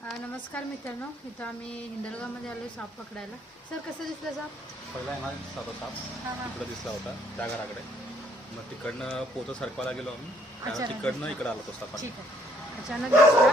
नमस्कार मित्रांनो, इथं आम्ही हिंदलगावमध्ये आलो साप पकडायला. सर कसं दिसलं साप? पहिला येणार दिसला होता साप, इकडे दिसला होता त्या घराकडे. मग तिकडनं पोतं सरकवायला गेलो आम्ही, तिकडनं इकडं आला तो साप. ठीक आहे, अचानक दिसला.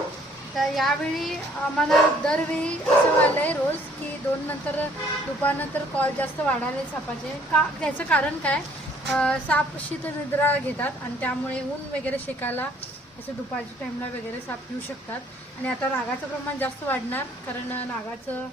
तर यावेळी आम्हाला दरवेळी असं व्हायलं आहे रोज की 2 नंतर दुपारनंतर कॉल जास्त वाढाले सापाचे. त्याचं कारण काय? साप शीतनिद्रा घेतात आणि त्यामुळे ऊन वगैरे शेकायला असं दुपारच्या टाईमला वगैरे साप येऊ शकतात. आणि आता नागाचं प्रमाण जास्त वाढणार, कारण नागाचं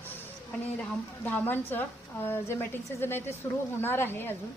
आणि धामांचं जे मॅटिंग सीझन आहे ते सुरू होणार आहे अजून.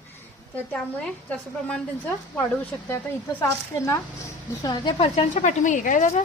तर त्यामुळे जास्त प्रमाण त्यांचं वाढवू शकतं. आता इथं साप त्यांना दुसरं त्या फरच्यांच्या पाठीमागे काय दादा,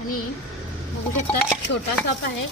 आणि बघू शकता छोटा साप आहे,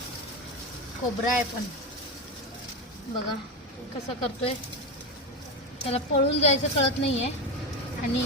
कोबरा आहे. पण बघा कसं करतोय, त्याला पळून जायचं कळत नाही आहे. आणि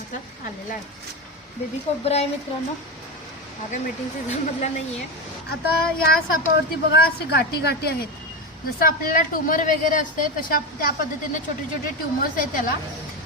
आता आलेला आहे बेबी कोबरा आहे मित्रांनो. हा काही मीटिंग सीझनमधला नाही आहे. आता या सापावरती बघा असे गाठी गाठी आहेत. जसं आपल्याला ट्यूमर वगैरे असते तशा त्या पद्धतीने छोटे छोटे ट्यूमर्स आहेत त्याला.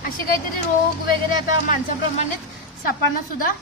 असे काहीतरी रोग वगैरे आता माणसाप्रमाणेच सापांना सुद्धा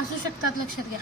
असू शकतात, लक्षात घ्या.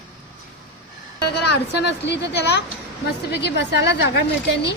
अगर अडचण असली तर त्याला मस्तपैकी बसायला जागा मिळते आणि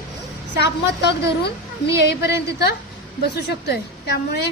साप मग तग धरून मी येईपर्यंत तिथं बसू शकतोय. त्यामुळे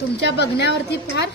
तुमच्या बघण्यावरती फार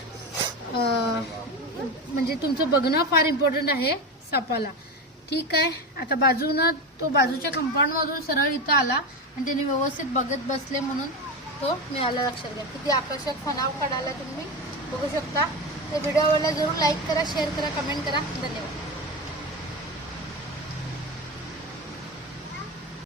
म्हणजे तुमचं बघणं फार इम्पॉर्टंट आहे सापाला. ठीक आहे, आता तो बाजूच्या कंपाऊंडमधून सरळ इथं आला आणि त्यांनी व्यवस्थित बघत बसले म्हणून तो मिळाला. लक्षात घ्या किती आकर्षक फणाव काढायला तुम्ही बघू शकता. तर व्हिडिओला जरूर लाईक करा, शेअर करा, कमेंट करा. धन्यवाद.